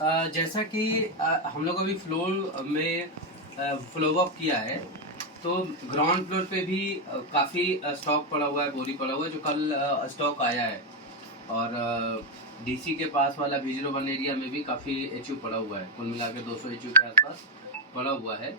जैसा कि हम लोग अभी फ्लोर में फ्लो वॉक किया है, तो ग्राउंड फ्लोर पे भी काफ़ी स्टॉक पड़ा हुआ है, बोरी पड़ा हुआ है, जो कल स्टॉक आया है। और डीसी के पास वाला V01 एरिया में भी काफ़ी एचयू पड़ा हुआ है, कुल मिला के 200 एचयू के आसपास पड़ा हुआ है।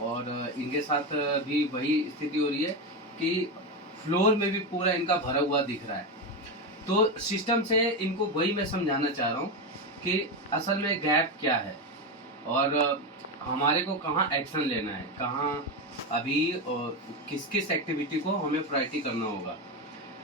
और इनके साथ भी वही स्थिति हो रही है कि फ्लोर में भी पूरा इनका भरा हुआ दिख रहा है। तो सिस्टम से इनको वही मैं समझाना चाह रहा हूँ कि असल में गैप क्या है और हमारे को कहाँ एक्शन लेना है, कहाँ अभी किस किस एक्टिविटी को हमें प्रायोरिटी करना होगा।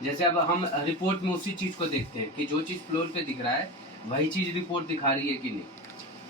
जैसे अब हम रिपोर्ट में उसी चीज़ को देखते हैं कि जो चीज़ फ्लोर पे दिख रहा है वही चीज़ रिपोर्ट दिखा रही है कि नहीं।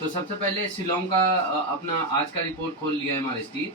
तो सबसे पहले शिलोंग का अपना आज का रिपोर्ट खोल लिया है हमारे स्टीव।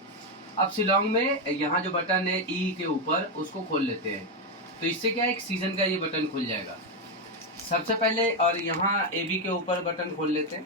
अब शिलोंग में यहाँ जो बटन है ई के ऊपर, उसको खोल लेते हैं। तो इससे क्या है, एक सीजन का ये बटन खुल जाएगा सबसे पहले। और यहाँ एबी के ऊपर बटन खोल लेते हैं।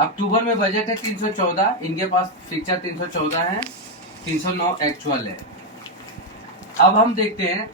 अक्टूबर में बजट है 314, इनके पास फिक्चर 314 है, 309 एक्चुअल है। अब हम देखते हैं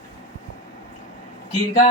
कि इनका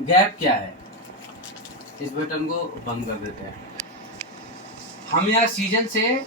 गैप क्या है। इस बटन को बंद कर देते हैं। हम यहाँ सीजन से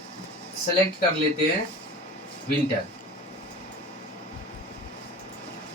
सेलेक्ट कर लेते हैं विंटर।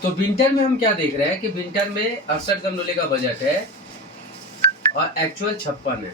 तो विंटर में हम क्या देख रहे हैं कि विंटर में 68 गंडोले का बजट है और एक्चुअल 56 है।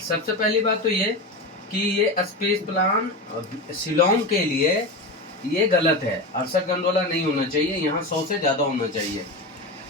सबसे पहली बात तो ये कि ये स्पेस प्लान शिलोंग के लिए ये गलत है। 68 गंडोला नहीं होना चाहिए, यहाँ 100 से ज्यादा होना चाहिए।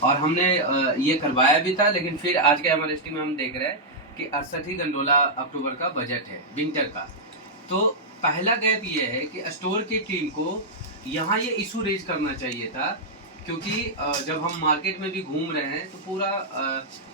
और हमने ये करवाया भी था, लेकिन फिर आज के एमआरएसटी में हम देख रहे हैं कि 68 ही गंडोला अक्टूबर का बजट है विंटर का। तो पहला गैप ये है कि स्टोर की टीम को यहाँ ये इशू रेज करना चाहिए था, क्योंकि जब हम मार्केट में भी घूम रहे हैं तो पूरा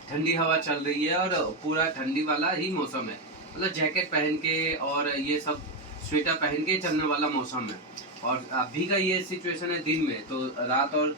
ठंडी हवा चल रही है और पूरा ठंडी वाला ही मौसम है, मतलब जैकेट पहन के और ये सब स्वेटर पहन के चलने वाला मौसम है। और अभी का ये सिचुएशन है दिन में, तो रात और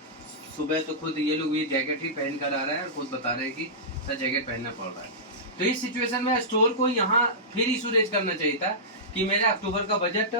सुबह तो खुद ये लोग ये जैकेट ही पहन कर आ रहे हैं और खुद बता रहे हैं कि सर जैकेट पहनना पड़ रहा है। तो इस सिचुएशन में स्टोर को यहाँ फिर इशू रेज करना चाहिए था कि मेरा अक्टूबर का बजट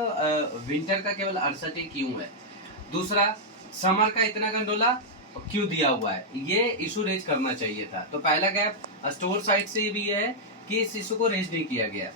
विंटर का केवल 68 ही क्यों है। दूसरा, समर का इतना गंडोला क्यों दिया हुआ है, ये इशू रेज करना चाहिए था। तो पहला गैप स्टोर साइड से भी ये है कि इस इशू को रेज नहीं किया गया।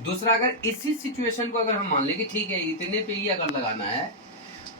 दूसरा, अगर इसी सिचुएशन को अगर हम मान लें कि ठीक है इतने पे ही अगर लगाना है,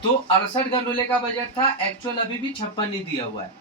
तो 68 गंडोले का बजट था, एक्चुअल अभी भी 56 नहीं दिया हुआ है,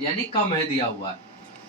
यानी कम है दिया हुआ है।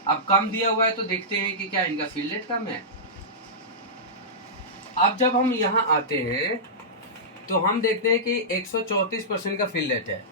अब कम दिया हुआ है तो देखते हैं कि क्या इनका फिल रेट कम है। अब जब हम यहाँ आते हैं तो हम देखते हैं कि 134% का फिल रेट है,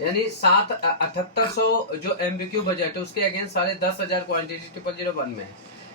यानी 7800 जो एमबीक्यू बजट है उसके अगेंस्ट 10,500 क्वांटिटी 0001 में है।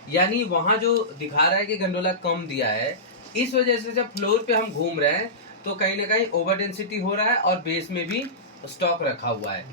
यानी वहां जो दिखा रहा है कि गंडोला कम दिया है, इस वजह से जब फ्लोर पे हम घूम रहे हैं तो कहीं ना कहीं ओवर डेंसिटी हो रहा है और बेस में भी स्टॉक रखा हुआ है।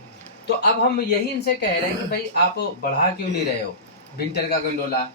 तो अब हम यही इनसे कह रहे हैं कि भाई आप बढ़ा क्यों नहीं रहे हो विंटर का गंडोला,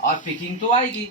और पिकिंग तो आएगी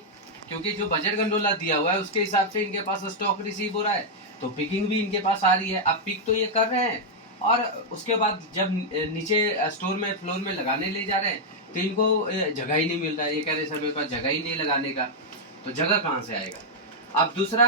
क्योंकि जो बजट गंडोला दिया हुआ है उसके हिसाब से इनके पास स्टॉक रिसीव हो रहा है, तो पिकिंग भी इनके पास आ रही है। अब पिक तो ये कर रहे हैं और उसके बाद जब नीचे स्टोर में फ्लोर में लगाने ले जा रहे हैं तो इनको जगह ही नहीं मिल रहा है। ये कह रहे सर मेरे पास जगह ही नहीं लगाने का, तो जगह कहाँ से आएगा। अब दूसरा,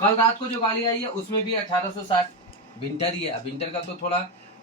कल रात को जो गाड़ी आई है उसमें भी 1860 विंटर ही है। अब विंटर का तो थोड़ा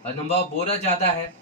नंबर ऑफ बोरा ज्यादा है,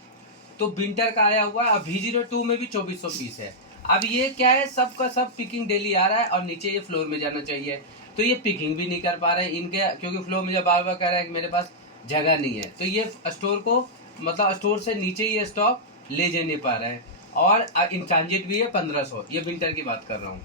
तो विंटर का आया हुआ है। अब V02 में भी 2400 पीस है। अब ये क्या है, सब का सब पिकिंग डेली आ रहा है और नीचे ये फ्लोर में जाना चाहिए, तो ये पिकिंग भी नहीं कर पा रहे इनके, क्योंकि फ्लोर में जब बार बार कह रहा है कि मेरे पास जगह नहीं है, तो ये स्टोर को मतलब स्टोर से नीचे ये स्टॉक ले जा नहीं पा रहे हैं। और इन ट्रांजिट भी है 1500, ये विंटर की बात कर रहा हूँ।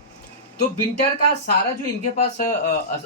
तो विंटर का सारा जो इनके पास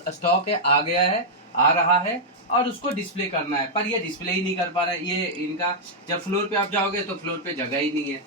स्टॉक है आ गया है, आ रहा है और उसको डिस्प्ले करना है, पर ये डिस्प्ले ही नहीं कर पा रहा है। ये इनका जब फ्लोर पे आप जाओगे तो फ्लोर पे जगह ही नहीं है।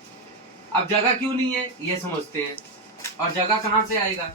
अब जगह क्यों नहीं है ये समझते हैं, और जगह कहाँ से आएगा।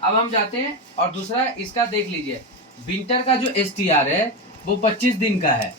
अब हम जाते हैं और दूसरा इसका देख लीजिए, विंटर का जो STR है वो 25 दिन का है।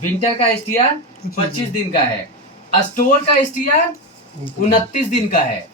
विंटर का STR 25 दिन का है, स्टोर का STR 29 दिन का है।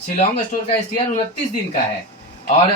शिलोंग स्टोर का STR 29 दिन का है और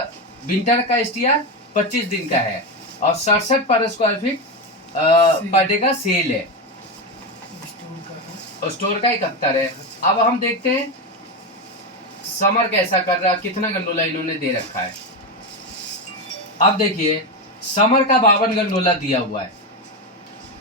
विंटर का STR 25 दिन का है और 67 पर स्क्वायर फीट पर डे का सेल है। स्टोर का 71 है। अब हम देखते हैं समर कैसा कर रहा है, कितना गंडोला इन्होंने दे रखा है। अब देखिए समर का 52 गंडोला दिया हुआ है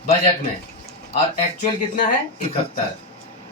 बजट में और एक्चुअल कितना है 71।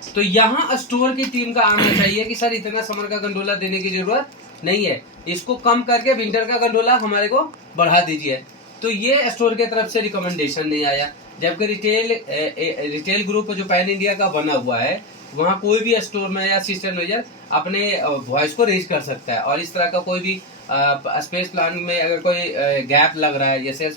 तो यहाँ स्टोर की टीम का आना चाहिए कि सर इतना समर का गंडोला देने की जरूरत नहीं है, इसको कम करके विंटर का गंडोला हमारे को बढ़ा दीजिए। तो ये स्टोर की तरफ से रिकमेंडेशन नहीं आया। जबकि रिटेल ग्रुप जो पैन इंडिया का बना हुआ है, वहाँ कोई भी स्टोर में या सिस्टम मैनेजर अपने वॉइस को रेज कर सकता है, और इस तरह का कोई भी स्पेस प्लान में अगर कोई गैप लग रहा है या सेल्स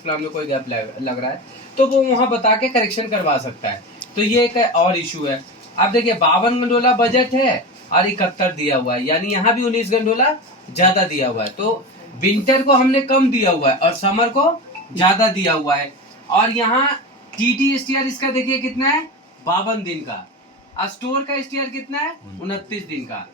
प्लान में कोई गैप लग रहा है तो वो वहाँ बता के करेक्शन करवा सकता है। तो ये एक और इशू है। अब देखिए 52 गंडोला बजट है और 71 दिया हुआ है, यानी यहाँ भी 19 गंडोला ज्यादा दिया हुआ है। तो विंटर को हमने कम दिया हुआ है और समर को ज्यादा दिया हुआ है। और यहाँ टीटी एसटीआर इसका देखिए कितना है, 52 दिन का। स्टोर का एसटीआर कितना है, 29 दिन का।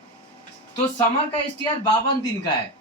तो समर का एसटीआर 52 दिन का है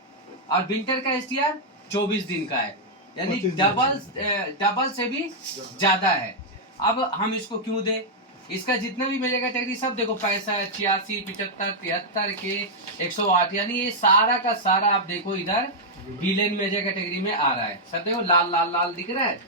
और विंटर का एसटीआर 24 दिन का है, यानी डबल से भी ज्यादा है। अब हम इसको क्यों दे, इसका जितना भी मेजर कैटेगरी सब देखो 65, 86, 75, 73 के 108, यानी ये सारा का सारा आप देखो इधर बिलियन मेजर कैटेगरी में आ रहा है। सब देखो लाल लाल लाल दिख रहा है,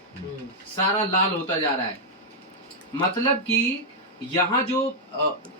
सारा लाल होता जा रहा है। मतलब कि यहाँ जो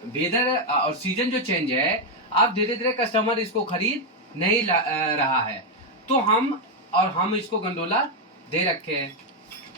वेदर और सीजन जो चेंज है, आप धीरे धीरे कस्टमर इसको खरीद नहीं रहा है। तो हम इसको गंडोला दे रखे हैं।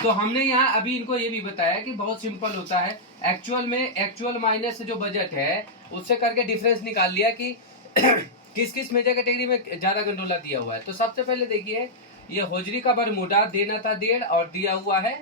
तो हमने यहाँ अभी इनको ये भी बताया कि बहुत सिंपल होता है, एक्चुअल माइनस जो बजट है उससे करके डिफरेंस निकाल लिया कि किस किस मेजर कैटेगरी में ज्यादा गंडोला दिया हुआ है। तो सबसे पहले देखिए, ये होजरी का बरमूडा देना था 1.5 और दिया हुआ है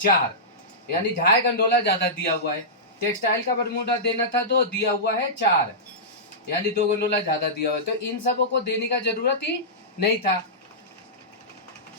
4, यानी 2.5 गंडोला ज्यादा दिया हुआ है। टेक्सटाइल का बरमूडा देना था 2, दिया हुआ है 4, यानी 2 गंडोला ज्यादा दिया हुआ है। तो इन सबों को देने का जरूरत ही नहीं था।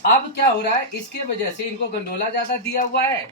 अब क्या हो रहा है, इसके वजह से इनको गंडोला ज्यादा दिया हुआ है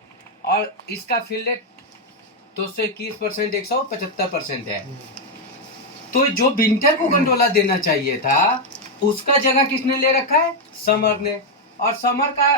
और इसका फिल रेट 221%, 175% है। तो जो विंटर को गंडोला देना चाहिए था उसका जगह किसने ले रखा है, समर ने। और समर का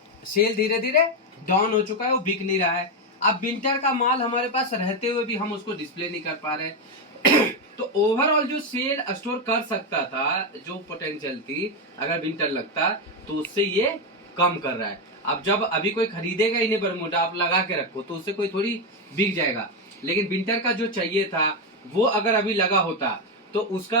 सेल धीरे धीरे डाउन हो चुका है, वो बिक नहीं रहा है। अब विंटर का माल हमारे पास रहते हुए भी हम उसको डिस्प्ले नहीं कर पा रहे। तो ओवरऑल जो सेल स्टोर कर सकता था, जो पोटेंशियल थी, अगर विंटर लगता तो उससे ये कम कर रहा है। अब जब अभी कोई खरीदेगा ही नहीं बरमूडा, आप लगा के रखो तो उससे कोई थोड़ी बिक जाएगा। लेकिन विंटर का जो चाहिए था वो अगर अभी लगा होता तो उसका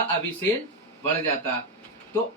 अभी सेल बढ़ जाता। तो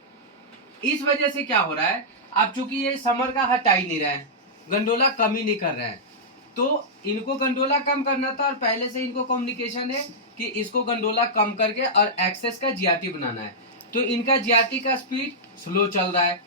इस वजह से क्या हो रहा है, अब चूंकि ये समर का हटा ही नहीं रहे हैं, गंडोला कम ही नहीं कर रहे हैं, तो इनको गंडोला कम करना था। और पहले से इनको कम्युनिकेशन है कि इसको गंडोला कम करके और एक्सेस का जीआरटी बनाना है। तो इनका जीआरटी का स्पीड स्लो चल रहा है।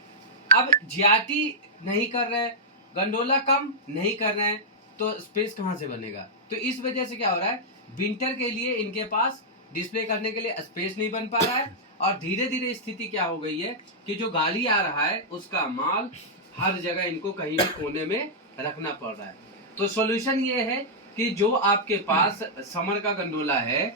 अब जीआरटी नहीं कर रहे हैं, गंडोला कम नहीं कर रहे हैं, तो स्पेस कहां से बनेगा। तो इस वजह से क्या हो रहा है, विंटर के लिए इनके पास डिस्प्ले करने के लिए स्पेस नहीं बन पा रहा है। और धीरे धीरे स्थिति क्या हो गई है कि जो गाड़ी आ रहा है उसका माल हर जगह इनको कहीं भी कोने में रखना पड़ रहा है। तो सॉल्यूशन ये है कि जो आपके पास समर का गंडोला है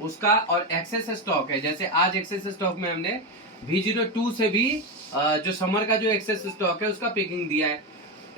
उसका और एक्सेस स्टॉक है, जैसे आज एक्सेस स्टॉक में हमने V02 से भी जो समर का जो एक्सेस स्टॉक है उसका पैकिंग दिया है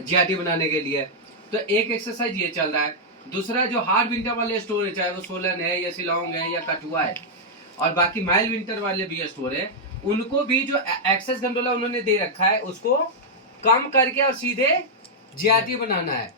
जीआरटी बनाने के लिए। तो एक एक्सरसाइज ये चल रहा है। दूसरा जो हार्ड विंटर वाले स्टोर है, चाहे वो सोलन है या शिलोंग है या कठुआ है, और बाकी माइल्ड विंटर वाले भी स्टोर है, उनको भी जो एक्सेस गंडोला उन्होंने दे रखा है उसको कम करके और सीधे जीआरटी बनाना है।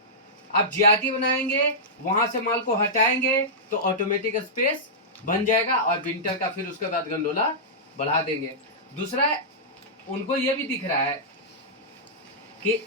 अब जीआरटी बनाएंगे, वहां से माल को हटाएंगे तो ऑटोमेटिक स्पेस बन जाएगा और विंटर का फिर उसके बाद गंडोला बढ़ा देंगे। दूसरा उनको ये भी दिख रहा है कि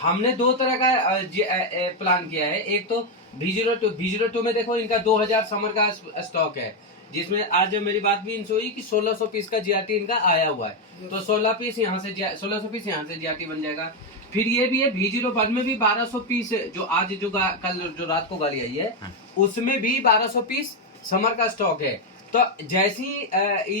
हमने 2 तरह का प्लान किया है। एक तो V02 में देखो इनका 2000 समर का स्टॉक है, जिसमें आज मेरी बात भी इनसे हुई कि 1600 पीस का जीआरटी इनका आया हुआ है। तो 1600 पीस यहाँ से जीआरटी बन जाएगा। फिर ये भी है V01 में भी 1200 पीस, जो आज जो कल जो रात को गाड़ी आई है उसमें भी 1200 पीस समर का स्टॉक है। तो जैसे ही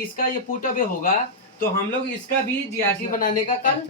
इसका ये पुट अवे होगा तो हम लोग इसका भी जीआरटी बनाने का कल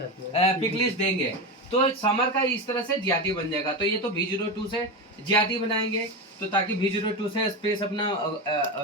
पिक लिस्ट देंगे। तो समर का इस तरह से जीआरटी बन जाएगा। तो ये तो V02 से जीआरटी बनाएंगे तो ताकि V02 से स्पेस अपना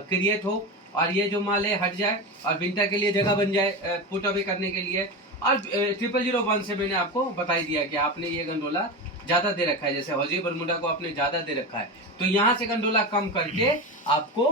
क्रिएट हो और ये जो माल है हट जाए और विंटर के लिए जगह बन जाए पुट अवे करने के लिए। और 0001 से मैंने आपको बता ही दिया कि आपने ये गंडोला ज्यादा दे रखा है, जैसे हौजी बरमूडा को आपने ज्यादा दे रखा है, तो यहाँ से गंडोला कम करके आपको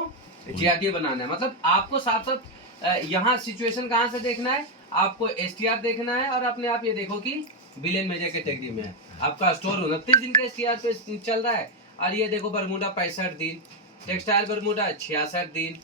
जीआरटी बनाना है। मतलब आपको साथ साथ यहाँ सिचुएशन कहाँ से देखना है, आपको एसटीआर देखना है और अपने आप ये देखो कि बिलियन मेजर कैटेगरी में है आपका स्टोर 29 दिन के एसटीआर पे चल रहा है और ये देखो बरमूडा 65 दिन, टेक्सटाइल बरमूडा 66 दिन,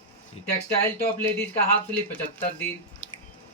टेक्सटाइल टॉप लेडीज का हाफ स्लीव 75 दिन,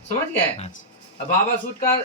समझ गए। अब बाबा सूट का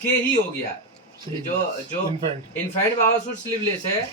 के ही हो गया, जो इनफैंट बाबा सूट स्लीवलेस है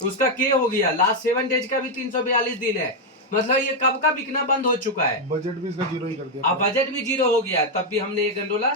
उसका के हो गया, लास्ट 7 डेज का भी 342 दिन है, मतलब ये कब का बिकना बंद हो चुका है। बजट भी इसका जीरो ही कर दिया। अब बजट भी जीरो हो गया, तब भी हमने ये गंडोला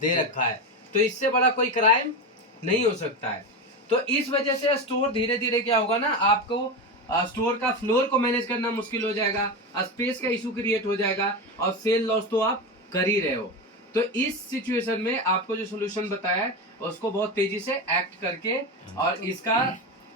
दे रखा है, तो इससे बड़ा कोई क्राइम नहीं हो सकता है। तो इस वजह से स्टोर धीरे धीरे क्या होगा ना, आपको स्टोर का फ्लोर को मैनेज करना मुश्किल हो जाएगा, स्पेस का इशू क्रिएट हो जाएगा, और सेल लॉस तो आप कर ही रहे हो। तो इस सिचुएशन में आपको जो सोल्यूशन बताया है उसको बहुत तेजी से एक्ट करके और इसका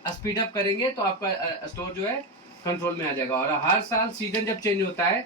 स्पीड अप करेंगे तो आपका स्टोर जो है कंट्रोल में आ जाएगा। और हर साल सीजन जब चेंज होता है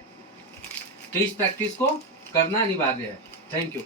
तो इस प्रैक्टिस को करना अनिवार्य है। Thank you.